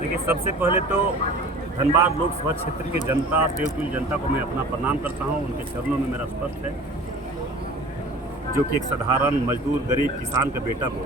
देखिए, सबसे पहले तो धनबाद लोकसभा क्षेत्र की जनता, देवतुल्य जनता को मैं अपना प्रणाम करता हूं। उनके चरणों में मेरा स्पष्ट है, जो कि एक साधारण मजदूर, गरीब किसान का बेटा को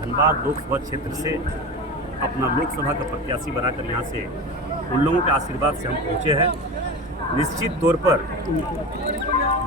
धनबाद लोकसभा क्षेत्र से अपना लोकसभा का प्रत्याशी बनाकर यहाँ से उन लोगों के आशीर्वाद से हम पहुँचे हैं। निश्चित तौर पर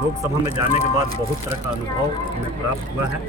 लोकसभा में जाने के बाद बहुत तरह का अनुभव हमें प्राप्त हुआ है।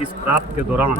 इस प्राप्त के दौरान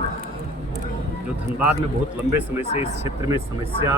जो धनबाद में बहुत लंबे समय से इस क्षेत्र में समस्या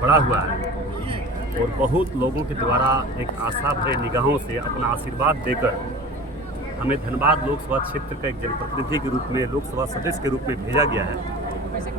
बढ़ा हुआ है और बहुत लोगों के द्वारा एक आशा भरे निगाहों से अपना आशीर्वाद देकर हमें धनबाद लोकसभा क्षेत्र का एक जनप्रतिनिधि के रूप में, लोकसभा सदस्य के रूप में भेजा गया है।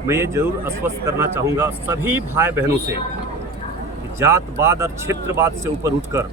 मैं ये जरूर आश्वस्त करना चाहूँगा सभी भाई बहनों से कि जातवाद और क्षेत्रवाद से ऊपर उठकर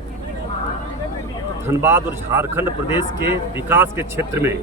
धनबाद और झारखंड प्रदेश के विकास के क्षेत्र में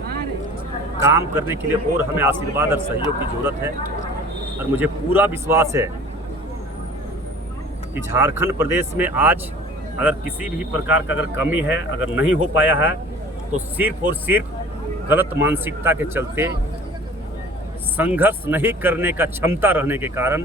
काम करने के लिए और हमें आशीर्वाद और सहयोग की जरूरत है। और मुझे पूरा विश्वास है कि झारखंड प्रदेश में आज अगर किसी भी प्रकार का अगर कमी है, अगर नहीं हो पाया है, तो सिर्फ और सिर्फ गलत मानसिकता के चलते, संघर्ष नहीं करने का क्षमता रहने के कारण।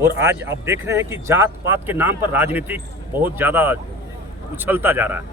और आज आप देख रहे हैं कि जात पात के नाम पर राजनीति बहुत ज़्यादा उछलता जा रहा है।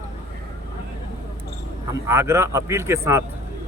हम आग्रह, अपील के साथ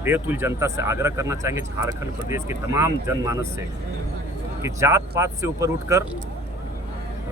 देवतुल्य जनता से आग्रह करना चाहेंगे, झारखंड प्रदेश के तमाम जनमानस से, कि जात पात से ऊपर उठकर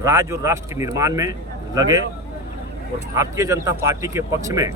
राज्य और राष्ट्र के निर्माण में लगे और भारतीय जनता पार्टी के पक्ष में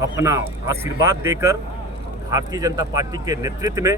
अपना आशीर्वाद देकर भारतीय जनता पार्टी के नेतृत्व में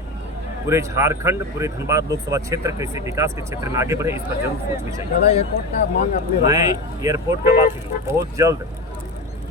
पूरे झारखंड, पूरे धनबाद लोकसभा क्षेत्र कैसे विकास के क्षेत्र में आगे बढ़े, इस पर जरूर सोचनी चाहिए। एयरपोर्ट का मांग अपने मैं एयरपोर्ट के बाद बहुत जल्द,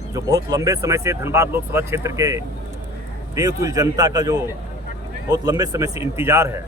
जो बहुत लंबे समय से धनबाद लोकसभा क्षेत्र के देवतुल्य जनता का जो बहुत लंबे समय से इंतजार है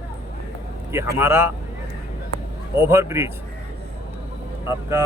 कि हमारा ओवरब्रिज आपका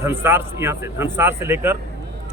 धनसार से लेकर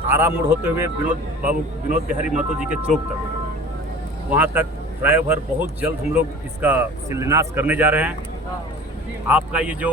आरा मोड़ होते हुए विनोद बिहारी महतो जी के चौक तक, वहाँ तक फ्लाईओवर बहुत जल्द हम लोग इसका शिलान्यास करने जा रहे हैं। आपका ये जो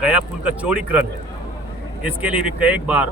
गया पुल का चौड़ीकरण है, इसके लिए भी कई बार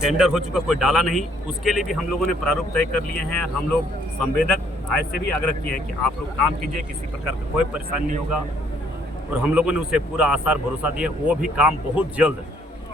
टेंडर हो चुका, कोई डाला नहीं। उसके लिए भी हम लोगों ने प्रारूप तय कर लिए हैं। हम लोग संवेदक भाई से भी आग्रह किए हैं कि आप लोग काम कीजिए, किसी प्रकार का कोई परेशानी नहीं होगा। और हम लोगों ने उसे पूरा आसार भरोसा दिया। वो भी काम बहुत जल्द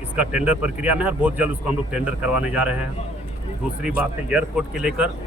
इसका टेंडर प्रक्रिया में है, बहुत जल्द उसको हम लोग टेंडर करवाने जा रहे हैं। दूसरी बात है, एयरपोर्ट के लेकर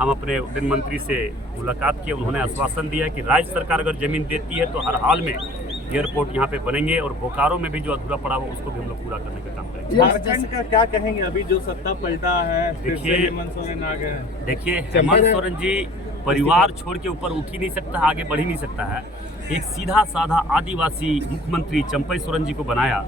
हम अपने उड्डयन मंत्री से मुलाकात किए। उन्होंने आश्वासन दिया कि राज्य सरकार अगर ज़मीन देती है तो हर हाल में एयरपोर्ट यहाँ पे बनेंगे और बोकारो में भी जो अधूरा पड़ा हुआ उसको भी हम लोग पूरा करने का काम करेंगे। झारखंड का क्या कहेंगे, अभी जो सत्ता पलटा है, देखिए हेमंत सोरेन आ गए। देखिए, हेमंत सोरेन जी परिवार छोड़ के ऊपर उठ ही नहीं सकता, आगे बढ़ ही नहीं सकता है। एक सीधा साधा आदिवासी मुख्यमंत्री चंपई सोरेन जी को बनाया,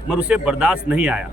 मगर उसे बर्दाश्त नहीं आया।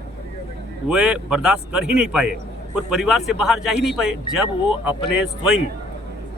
वे बर्दाश्त कर ही नहीं पाए और परिवार से बाहर जा ही नहीं पाए। जब वो अपने स्वयं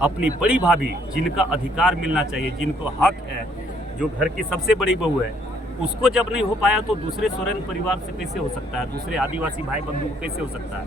अपनी बड़ी भाभी, जिनका अधिकार मिलना चाहिए, जिनको हक है, जो घर की सबसे बड़ी बहू है, उसको जब नहीं हो पाया तो दूसरे सोरेन परिवार से कैसे हो सकता है? दूसरे आदिवासी भाई बंधु को कैसे हो सकता है?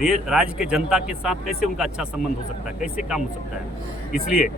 राज्य के जनता के साथ कैसे उनका अच्छा संबंध हो सकता है? कैसे काम हो सकता है? इसलिए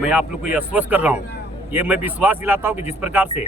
मैं आप लोग को ये आश्वस्त कर रहा हूँ, ये मैं विश्वास दिलाता हूँ कि जिस प्रकार से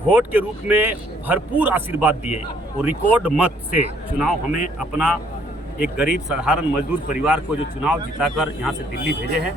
वोट के रूप में भरपूर आशीर्वाद दिए और रिकॉर्ड मत से चुनाव हमें अपना एक गरीब साधारण मजदूर परिवार को जो चुनाव जिताकर यहाँ से दिल्ली भेजे हैं,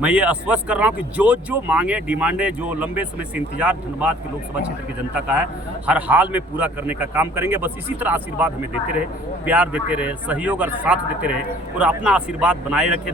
मैं ये आश्वस्त कर रहा हूँ कि जो मांगे, डिमांडें, जो लंबे समय से इंतजार धनबाद के लोकसभा क्षेत्र की जनता का है, हर हाल में पूरा करने का काम करेंगे। बस इसी तरह आशीर्वाद हमें देते रहे, प्यार देते रहे, सहयोग और साथ देते रहे और अपना आशीर्वाद बनाए रखें।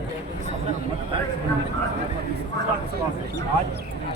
आज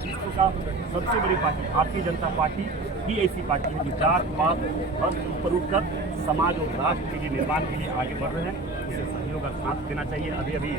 विश्व का सबसे बड़ी पार्टी भारतीय जनता पार्टी ही ऐसी पार्टी है जो जात पात और ऊपर उठकर समाज और राष्ट्र के लिए निर्माण के लिए आगे बढ़ रहे हैं। उसे सहयोग और साथ देना चाहिए। अभी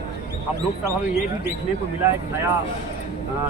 हम लोकसभा में ये भी देखने को मिला है कि नया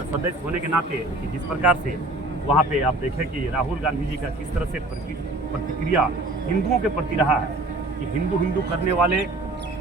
सदस्य होने के नाते कि जिस प्रकार से वहाँ पे आप देखें कि राहुल गांधी जी का किस तरह से प्रतिक्रिया हिंदुओं के प्रति रहा है कि हिंदू करने वाले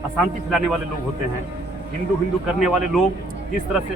अशांति फैलाने वाले लोग होते हैं। हिंदू करने वाले लोग किस तरह से